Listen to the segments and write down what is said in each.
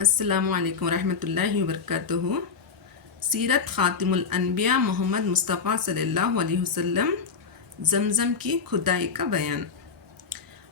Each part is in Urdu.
السلام علیکم ورحمۃ اللہ وبرکاتہ۔ سیرت خاتم الانبیاء محمد مصطفیٰ صلی اللہ علیہ وسلم، زمزم کی کھدائی کا بیان۔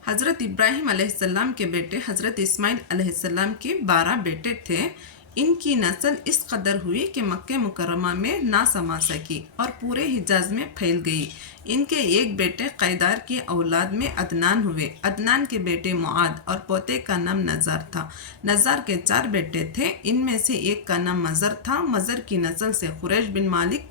حضرت ابراہیم علیہ السلام کے بیٹے حضرت اسماعیل علیہ السلام کے 12 بیٹے تھے۔ ان کی نسل اس قدر ہوئی کہ مکہ مکرمہ میں نہ سما سکی اور پورے حجاز میں پھیل گئی۔ ان کے ایک بیٹے قیدار کی اولاد میں عدنان ہوئے۔ عدنان کے بیٹے معاد اور پوتے کا نام نزار تھا۔ نزار کے 4 بیٹے تھے، ان میں سے ایک کا نام مزر تھا۔ مزر کی نسل سے قریش بن مالک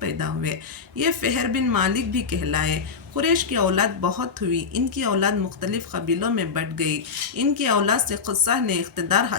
پیدا ہوئے، یہ فہر بن مالک بھی کہلائے۔ قریش کی اولاد بہت ہوئی، ان کی اولاد مختلف قبیلوں میں بٹ گئی۔ ان کی اولاد سے قصہ نے اقتدار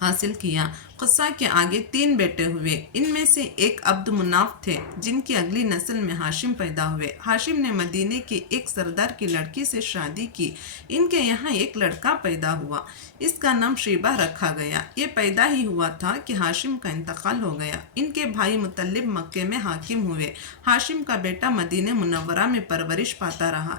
حاصل کیا۔ قصہ کے آگے 3 بیٹے ہوئے، ان میں سے ایک عبد مناف تھے، جن کی اگلی نسل میں ہاشم پیدا ہوئے۔ ہاشم نے مدینے کے ایک سردار کی لڑکی سے شادی کی، ان کے یہاں ایک لڑکا پیدا ہوا، اس کا نام شیبہ رکھا گیا۔ یہ پیدا ہی ہوا تھا کہ ہاشم کا انتقال ہو گیا۔ ان کے بھائی مطلب مکے میں حاکم ہوئے۔ ہاشم کا بیٹا مدینہ منورہ میں پرورش پاتا رہا۔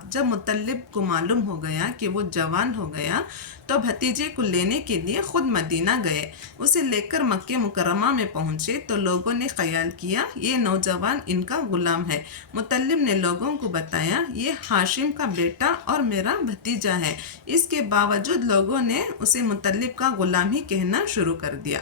جب مطلب کو معلوم ہو گیا کہ وہ جوان ہو گیا تو بھتیجے کو لینے کے لیے خود مدینہ گئے۔ اسے لے کر مکہ مکرمہ میں پہنچے تو لوگوں نے خیال کیا یہ نوجوان ان کا غلام ہے۔ مطلب نے لوگوں کو بتایا یہ ہاشم کا بیٹا اور میرا بھتیجا ہے۔ اس کے باوجود لوگوں نے اسے مطلب کا غلام ہی کہنا شروع کر دیا۔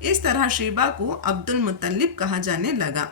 اس طرح شیبہ کو عبد المطلب کہا جانے لگا۔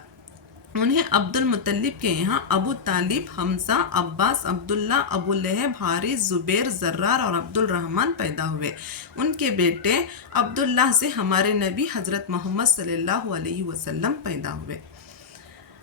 انہیں عبد المطلب کے یہاں ابو طالب، حمزہ، عباس، عبداللہ، ابو لہب، حارث، زبیر، زرار اور عبد الرحمن پیدا ہوئے۔ ان کے بیٹے عبداللہ سے ہمارے نبی حضرت محمد صلی اللہ علیہ وسلم پیدا ہوئے۔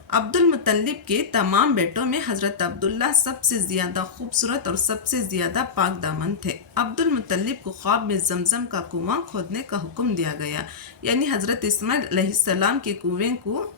عبد المطلب کے تمام بیٹوں میں حضرت عبداللہ سب سے زیادہ خوبصورت اور سب سے زیادہ پاک دامن تھے۔ عبد المطلب کو خواب میں زمزم کا کنواں کھودنے کا حکم دیا گیا، یعنی حضرت اسماعیل علیہ السلام کے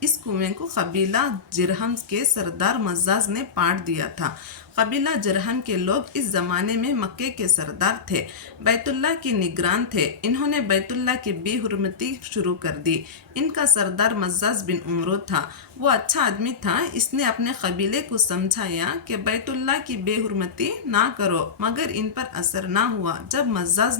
اس کنویں کو قبیلہ جرہم کے سردار مزاز نے پاٹ دیا تھا۔ قبیلہ جرہم کے لوگ اس زمانے میں مکے کے سردار تھے، بیت اللہ کے نگران تھے۔ انہوں نے بیت اللہ کی بے حرمتی شروع کر دی۔ ان کا سردار مزاز بن عمرو تھا، وہ اچھا آدمی تھا۔ اس نے اپنے قبیلے کو سمجھایا کہ بیت اللہ کی بے حرمتی نہ کرو، مگر ان پر اثر نہ ہوا۔ جب مزاز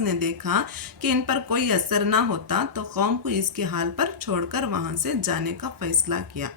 نے دیکھا کہ ان پر کوئی اثر نہ ہوتا تو قوم کو اس کے حال پر چھوڑ کر وہاں سے جانے کا فیصلہ کیا۔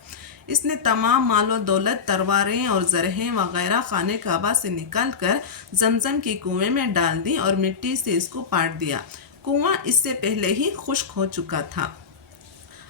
اس نے تمام مال و دولت، تلواریں اور زرہیں وغیرہ خانہ کعبہ سے نکال کر زمزم کی کنویں میں ڈال دی اور مٹی سے اس کو پاٹ دیا۔ کنواں اس سے پہلے ہی خشک ہو چکا تھا،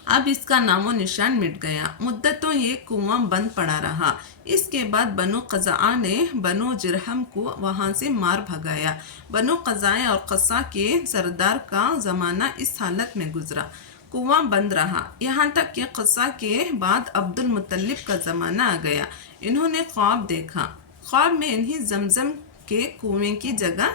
اب اس کا نام و نشان مٹ گیا۔ مدتوں یہ کنواں بند پڑا رہا۔ اس کے بعد بنو قزاعہ نے بنو جرہم کو وہاں سے مار بھگایا۔ بنو قزاعہ اور قصہ کے سردار کا زمانہ اس حالت میں گزرا، کنواں بند رہا، یہاں تک کہ قصہ کے بعد عبد المطلب کا زمانہ آ گیا۔ انہوں نے خواب دیکھا، خواب میں انہیں زمزم کے کنویں کی جگہ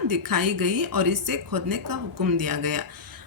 دکھائی گئی اور اسے کھودنے کا حکم دیا گیا۔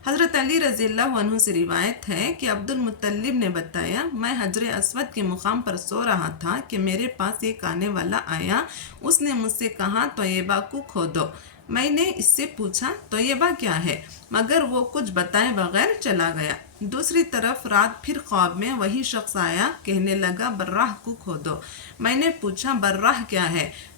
حضرت علی رضی اللہ عنہ سے روایت ہے کہ عبد المطلب نے بتایا میں حجر اسود کے مقام پر سو رہا تھا کہ میرے پاس ایک آنے والا آیا۔ اس نے مجھ سے کہا طیبہ کو کھودو۔ میں نے اس سے پوچھا طیبہ کیا ہے، مگر وہ کچھ بتائے بغیر چلا گیا۔ دوسری طرف رات پھر خواب میں وہی شخص آیا، کہنے لگا براہ کو کھودو۔ میں نے پوچھا براہ کیا ہے،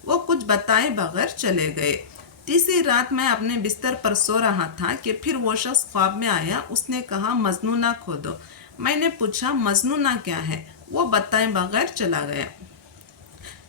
وہ کچھ بتائے بغیر چلے گئے۔ تیسری رات میں اپنے بستر پر سو رہا تھا کہ پھر وہ شخص خواب میں آیا، اس نے کہا مظنونہ کھودو۔ میں نے پوچھا مظنونہ کیا ہے، وہ بتائے بغیر چلا گیا۔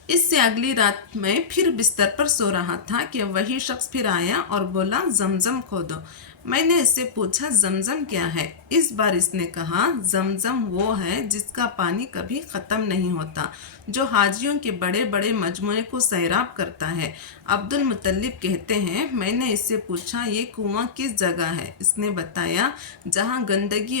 اس سے اگلی رات میں پھر بستر پر سو رہا تھا کہ وہی شخص پھر آیا اور بولا زمزم کھودو۔ میں نے اس سے پوچھا زمزم کیا ہے، اس بار اس نے کہا زمزم وہ ہے جس کا پانی کبھی ختم نہیں ہوتا، جو حاجیوں کے بڑے بڑے مجموعے کو سیراب کرتا ہے۔ عبد المطلب کہتے ہیں میں نے اس سے پوچھا یہ کنواں کس جگہ ہے، اس نے بتایا جہاں گندگی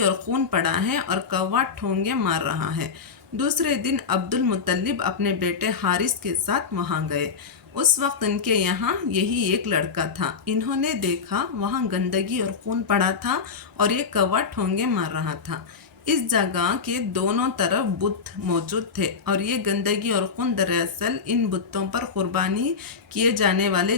اور خون پڑا ہے اور کوا ٹھونگے مار رہا ہے۔ دوسرے دن عبد المطلب اپنے بیٹے حارث کے ساتھ وہاں گئے۔ اس وقت ان کے یہاں یہی ایک لڑکا تھا۔ انہوں نے دیکھا وہاں گندگی اور خون پڑا تھا اور یہ کوا ٹھونگے مار رہا تھا۔ اس جگہ کے دونوں طرف بت موجود تھے اور یہ گندگی اور خون دراصل ان بتوں پر قربانی کیے جانے والے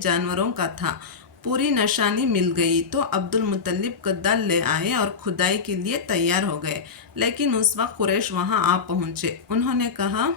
جانوروں کا تھا۔ پوری نشانی مل گئی تو عبد المطلب کو دل لے آئے اور کھدائی کے لیے تیار ہو گئے، لیکن اس وقت قریش وہاں آ پہنچے۔ انہوں نے کہا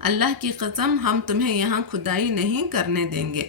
اللہ کی قسم ہم تمہیں یہاں کھدائی نہیں کرنے دیں گے،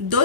2